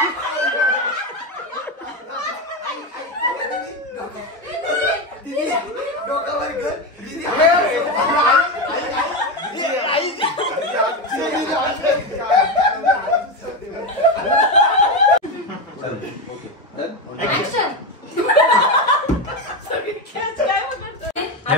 हे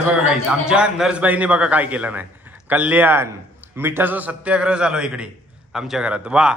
बघा गाईस, आमच्या नर्सबाईने बघा काय केलं नाही. कल्याण मिठाचा सत्याग्रह झालो इकडे आमच्या घरात. वा,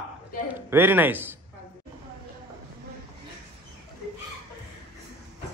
very nice.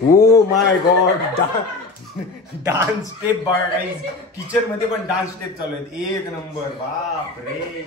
Oh my God, dance step बघा गाईस. किचन मध्ये पण डान्स स्टेप चालू आहेत. एक नंबर. बाप रे.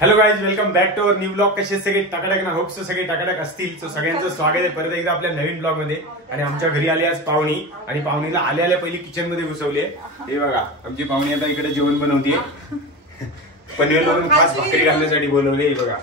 Hello guys, welcome back to our new blog. कसे सगळे टकाटक ना? होप्स सगळे टकाटक असतील. सो सगळ्यांचं स्वागत आहे परत एकदा आपल्या नवीन ब्लॉग मध्ये. आणि आमच्या घरी आली आज पाहुणी, आणि पाहुणीला आल्या आल्या पहिली किचन मध्ये घुसवली. हे बघा, आमची पाहुणी आता इकडे जेवण बनवतीये. पनीर वरून खास भाकरी घालण्यासाठी बोलवले. हे बघा,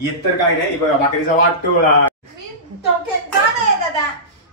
येत तर काय नाही. बघा, भाकरीचा वाट टोळा,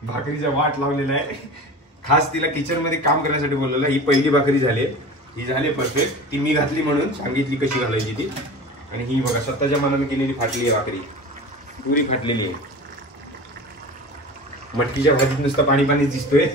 भाकरीचा वाट लावलेला आहे. खास तिला किचन मध्ये काम करण्यासाठी बोलवलं. ही पहिली भाकरी झाली, ही झाली परफेक्ट. ती मी घातली म्हणून सांगितली कशी घालायची ती. आणि ही बघा, स्वतःच्या मनाने केलेली फाटली आहे भाकरी, पुरी फाटलेली आहे. मटकीच्या भाजीत नुसतं पाणी पाणीच दिसतोय.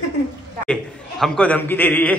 हमको धमकी दे रही है.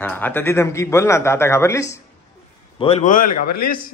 हा, आता ती धमकी बोल ना. आता घाबरलीस? बोल बोल, घाबरलीस?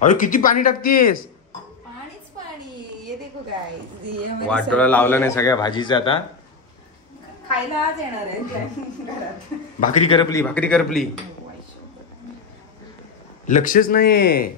अरे किती पाणी टाकतेस? वाटोळा लावला नाही सगळ्या भाजीचा. आता खायला आज येणार आहे. भाकरी करपली, भाकरी करपली. लक्षच नाही.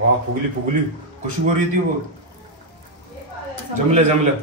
वा, फुगली फुगली. कशी वर येते बघ. जमलं जमलं.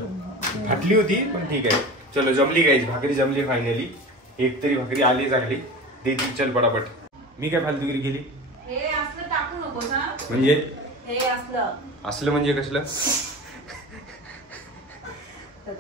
फाटली होती पण ठीक आहे. चलो, जमली गाईज, भाकरी जमली फायनली. एक तरी भाकरी आली चांगली. दे चल पटापट. मी काय फालतूगिरी केली? हे असलं टाकू नकोस हा. म्हणजे हे असलं असलं म्हणजे कसलं?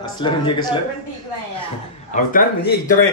असलं म्हणजे कसलं? अवतार म्हणजे इथं काय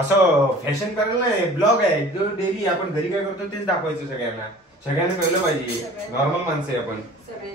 असं फॅशन करायला नाही. ब्लॉग आहे जो डेली आपण घरी काय करतो तेच दाखवायचं सगळ्यांना. सगळ्यांना कळलं पाहिजे. नॉर्मल माणसं आहे आपण,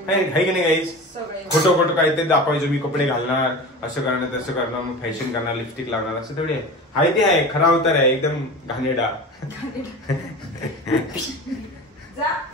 आहे की नाही गाईस? खोटं खोटं काहीतरी दाखवायचं. मी कपडे घालणार, असं करणार, तसं करणार, मग फॅशन करणार, लिपस्टिक लावणार, असं थोडी आहे. हाय ते आहे, खरा अवतार आहे एकदम घाणेरडा.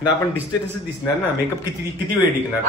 आपण दिसतोय तसं दिसणार ना. मेकअप किती किती वेळ टिकणार?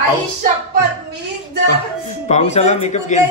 पावसाला मेकअप गेला,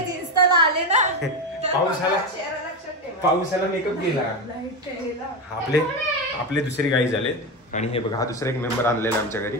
पावसाला मेकअप गेला. आपले दुसरे गाई झाले. आणि हे बघा, हा दुसरा एक मेंबर आणलेला आमच्या घरी.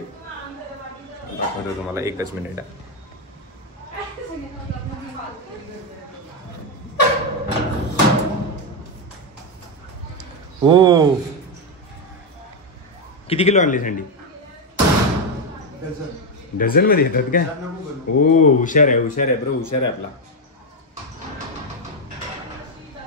दाखवतो तुम्हाला, एकच मिनिट. हो, किती किलो आणली थंडी? डझन मध्ये येतात काय? हो, हुशार आहे, हुशार आहे ब्रो, हुशार आहे आपला.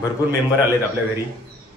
भरपूर मेंबर आलेत आपल्या घरी.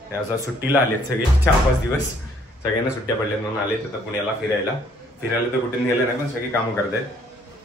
त्याचा सुट्टीला आलेत सगळे. 4-5 दिवस सगळ्यांना सुट्ट्या पडल्यात म्हणून आलेत आता पुण्याला फिरायला. फिरायला तर कुठे नेलं नाही, पण सगळे कामं करतायत.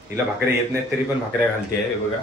तिला भाकऱ्या येत नाहीत तरी पण भाकऱ्या घालते आहे. बघा,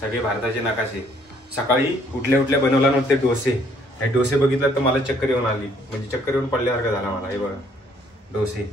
सगळे भारताचे नकाशे. सकाळी उठल्या उठल्या बनवला नव्हते डोसे. हे डोसे बघितलं तर मला चक्कर येऊन आली, म्हणजे चक्कर येऊन पडल्यासारखं झाला मला. हे बघा, डोसे.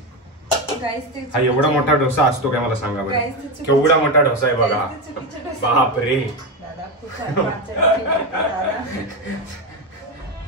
हा एवढा मोठा डोसा असतो काय? मला सांगा बरं, केवढा मोठा डोसा आहे बघा. बाप रे.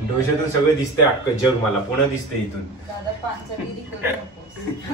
डोशातून सगळं दिसतंय अख्खं जग मला. पुन्हा दिसतंय इथून.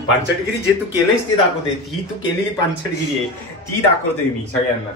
पानसटगिरी जे तू केलंयस ते दाखवते. ही तू केलेली पानसटगिरी आहे ती दाखवतोय मी सगळ्यांना.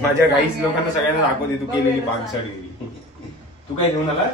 माझ्या गाईच लोकांना सगळ्यांना दाखवते तू केलेली पानसटगिरी. तू काय घेऊन आला?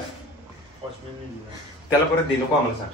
त्याला परत दे, नको आम्हाला सांग.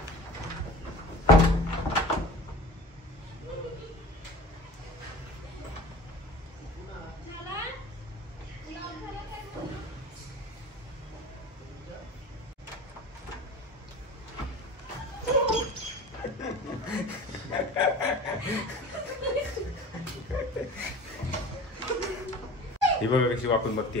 ही बघा कशी वाकून बघते.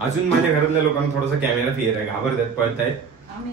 अजून माझ्या घरातल्या लोकांना थोडासा कॅमेरा फिअर आहे, घाबरतात, पळतायत.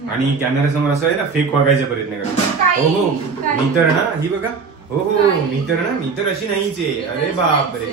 आणि कॅमेरा समोर असं आहे ना, फेक वागायचा प्रयत्न करतात. हो हो, मी तर ना, ही बघा, हो हो, मी तर अशी नाहीच आहे. अरे बाप रे,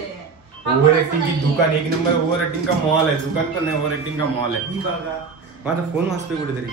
ओव्हर ऍक्टिंग की दुकान एक नंबर ओव्हर ऍक्टिंग का मॉल आहे. दुकान पण नाही, ओव्हर ऍक्टिंग का मॉल आहे. माझा फोन वाजतोय कुठेतरी.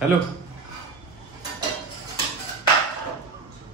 हॅलो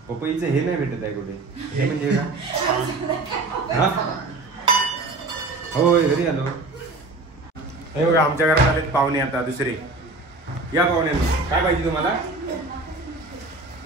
पपईचं हे नाही भेटत आहे कुठे. हे म्हणजे का हा होय घरी आलो. हे बघा आमच्या घरात आलेत पाहुणे आता दुसरे. या पाहुण्यांना काय पाहिजे तुम्हाला.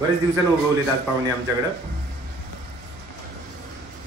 बरेच दिवसांनी उगवलेत आज पाहुणे आमच्याकडं.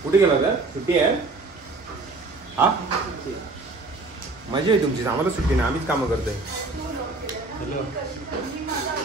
कुठे गेला होता. सुट्टी आहे हा. मजा आहे तुमची. आम्हाला सुट्टी नाही, आम्हीच कामं करतोय.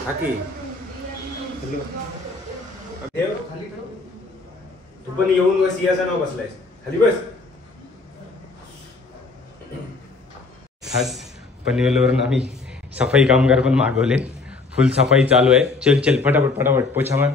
हा की तू पण येऊन बस. याचा नाव बसलायस खाली बस. खास पनवेलवरून आम्ही सफाई कामगार पण मागवले. फुल सफाई चालू आहे. चल चल फटाफट फटाफट पोछा मार.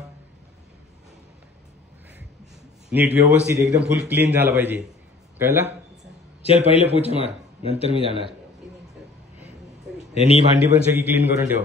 नीट व्यवस्थित एकदम फुल क्लीन झाला पाहिजे कळला. चल पहिले पोछा मार नंतर मी जाणार. ही भांडी पण सगळी क्लीन करून ठेव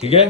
ठीक आहे.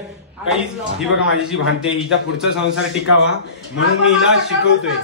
ही बघा माझी भांडते. हिचा पुढचा संसार टिकावा म्हणून मी हिला शिकवतोय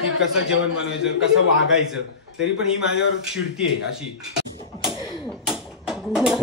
की कसं जेवण बनवायचं कसं वागायचं. तरी पण ही माझ्यावर चिडतीये अशी.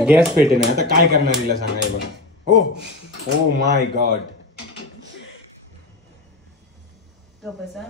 गॅस पेटे नाही आता काय करणार हिला सांगाय बघा. हो ओ माय गॉड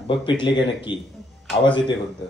बघ पिटले काय नक्की. आवाज येते फक्त.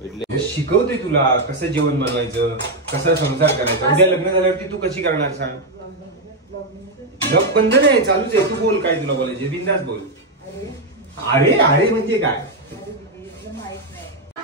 पिटले. शिकवते तुला कसं जेवण बनवायचं कसं संसार करायचा. उद्या लग्न झाल्यावरती तू कशी करणार सांग. जग बंद नाही चालूच आहे. तू बोल काय तुला बोलायचे बिंदास बोल. अरे अरे म्हणजे काय.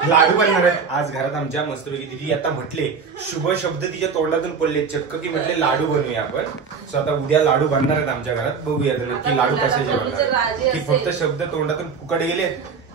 लाडू बनणार आहेत आज घरात आमच्या मस्तपैकी. दिदी आता म्हटले शुभ शब्द तिच्या तोंडातून पडले चक्क की म्हटले लाडू बनवूया आपण. सो आता उद्या लाडू बनणार आहेत आमच्या घरात. बघूया नक्की लाडू कशाचे बनणार. की फक्त शब्द तोंडातून फुकट गेले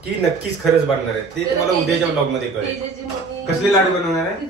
की नक्कीच खरंच बनणार आहेत. ते तुम्हाला उद्याच्या ब्लॉग मध्ये कळेल. कसले लाडू बनवणार आहे.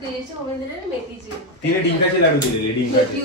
तिने डिंकाचे लाडू दिलेले. डिंकाचे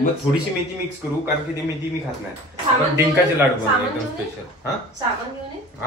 मग थोडीशी मेथी मिक्स करू कारण की ते मेथी मी खात नाही. आपण डिंकाचे लाडू बनवू एकदम स्पेशल. हा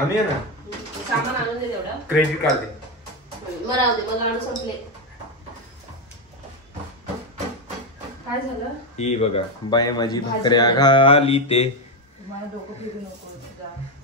आणूया ना. क्रेडिट कार्ड दे. काय झालं. ही बघा बाय माझी भाकऱ्या घाली ते.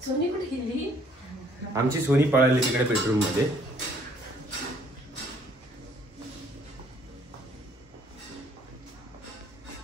सोनी कुठे गेली. आमची सोनी पळाली तिकडे बेडरूम मध्ये.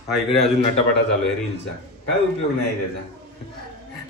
हा इकडे अजून नटापटा चालू आहे रीलचा. काय उपयोग नाही त्याचा.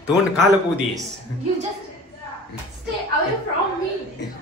तोंड का लपवतीस.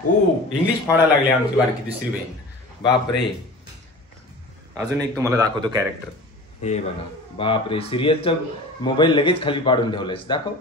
ओ इंग्लिश फाडायला लागली आमची बारकी दुसरी बहीण. बाप रे. अजून एक तुम्हाला दाखवतो कॅरेक्टर. हे बघा बाप रे. सिरियलचा मोबाईल लगेच खाली पाडून ठेवलायस. दाखव.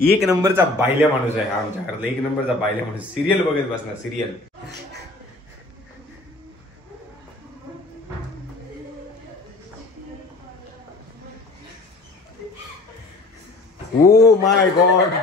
एक नंबरचा बायल्या माणूस आहे हा आमच्या घरातला. एक नंबरचा बायल्या माणूस. सिरियल बघत बसणार serial. Oh my God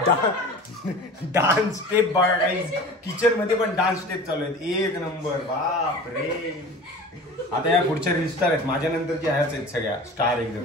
dance step guys. Kitchen मध्ये पण डान्स स्टेप चालू आहेत. एक नंबर बाप रे. आता या पुढच्या रील स्टार आहेत माझ्या नंतरची ह्याच आहेत सगळ्या स्टार एकदम.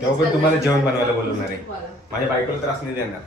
तेव्हा पण तुम्हाला जेवण बनवायला बोलवणार आहे. माझ्या बायकोला त्रास नाही देणार.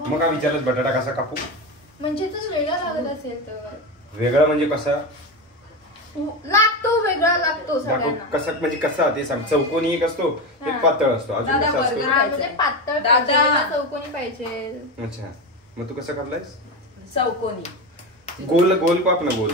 मग काय विचारलं बटाटा कसा कापू. म्हणजे तो वेगळा लागत असेल तर. वेगळा म्हणजे कसा लागतो. वेगळा लागतो सगळ्यांना. कसा म्हणजे कसा ते सांग. चौकोनी एक असतो एक पातळ असतो. अजून कसा असतो. म्हणजे पातळ पाहिजे चौकोनी पाहिजे. अच्छा मग तू कसं करलायस. चौकोनी. गोल गोल काप ना गोल.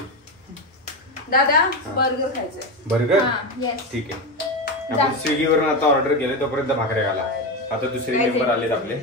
दादा बर्गर खायचंय. बर्गर ठीक आहे. आपण स्विगीवरून आता ऑर्डर केले तोपर्यंत भाकऱ्या घाला. आता दुसरे मेंबर आलेत आपले.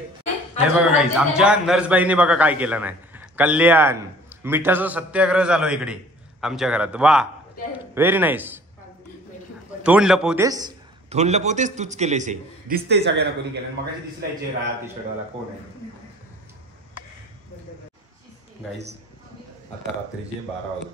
हे बघा गाईस आमच्या नर्सबाईने बघा काय केलं नाही. कल्याण मिठाचा सत्याग्रह झालो इकडे आमच्या घरात. वा व्हेरी नाईस. तोंड लपवतेस. तोंड लपवतेस तूच केलेस. हे दिसतंय सगळ्यांना कोणी केलं. मग दिसलाय चेहरा टी शर्टवाला कोण आहे. गाईज आता रात्रीचे 12 वाजले.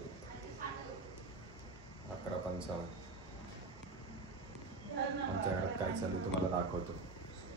11:55. आमच्या घरात काय चालू तुम्हाला दाखवतो.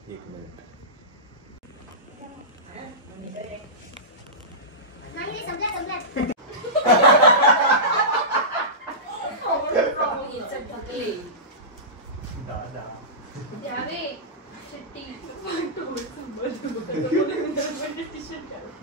एक मिनिट.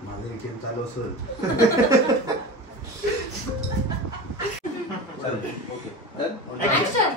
माझं एटीएम चालू असेल. Action.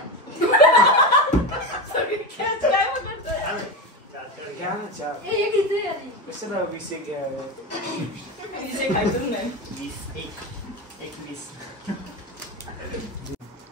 काय म्हणतोय? घ्या ना चार. हे किती आली? कशाला 20 एक घ्या. तिचे खायचंच नाही. 21.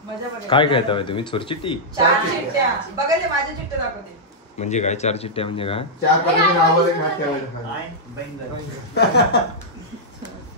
मजा बघायची. काय खेळता तुम्ही चोरचिट्टी? 4 चिट्ट्या. बघायचे माझ्या चिट्ट्या दाखवते. म्हणजे काय 4 चिट्ट्या म्हणजे काय? 4 पाण्याचे नावावर एक हात ठेवायचा.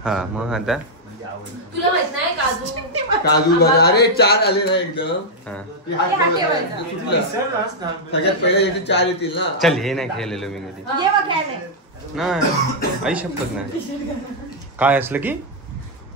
हा मग आता तुला माहित नाही काजू काजू बदाम. अरे 4 आले ना एकदम. हा की हात हात ठेवायचा. ठेवायचा. चुकलं. सगळ्यात पहिल्या याचे 4 येतील ना. चल हे नाही खेळलेलो मी कधी. ये बघ खेळायला. नाही आई शपथ नाही. काय असलं की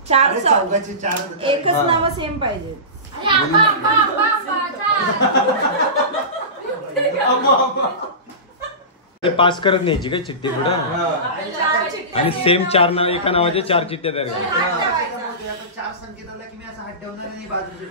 4 चौघाचे 4 एकच नाव सेम पाहिजे. अरे आंबा आंबा आंबा आंबा ते पास करत न्यायची काय चिठ्ठी पुढं आणि सेम 4 नाव एका नावाचे 4 चिठ्ठ्या तयार करायच्या. 4 संकेत आला की मी असा हात ठेवणार नाही बाजूचे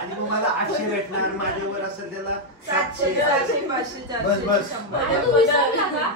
आणि मग मला 800 भेटणार माझ्यावर असेल त्याला 700 400 500 बस, बस. 400 अरे तू विसरला का?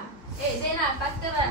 ए दे ना पास करा.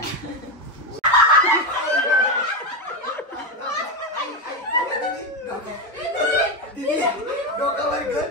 डोकावर कर.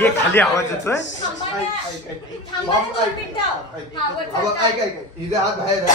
हे खाली आवाज येतोय. हिचे हात बाहेर आहे.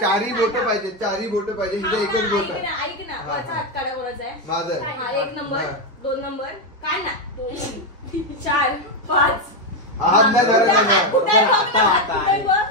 चारही बोट पाहिजे. 4ही बोट पाहिजे. हिचे एकच बोट आहे. ऐक ना वरचा हात काढा कोणाचा आहे? माझं. हा, 1 नंबर 2 नंबर काय ना 2 4 5 हात नाही धरायचा ना. कुठे आहे बघ ना, हात कुठे आहे बघ.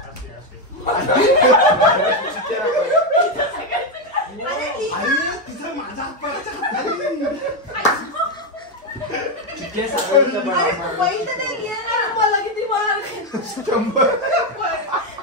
वही तर नाही घे ना. मला किती मार्क? 100.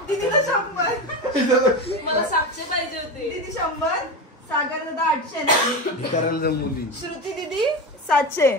दीदीला 100. मला 700 पाहिजे होते. दीदी 100. सागर दादा 800 ना. करायला मुली. श्रुती दीदी 700.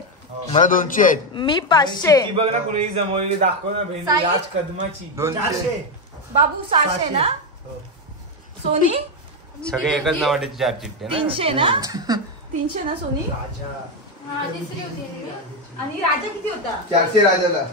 मला 200 आहेत. मी 500. ती बघ ना कुणी जमवलेली दाखव ना बहिणी साई. राज कदमाची. 200. बाबू 600 ना. सोनी सगळे एकच नावाचे 4 चिठ्ठ्या 300 ना. 300 ना सोनी. राजा. हा तिसरी होती. आणि राजा किती होता? 400 राजाला.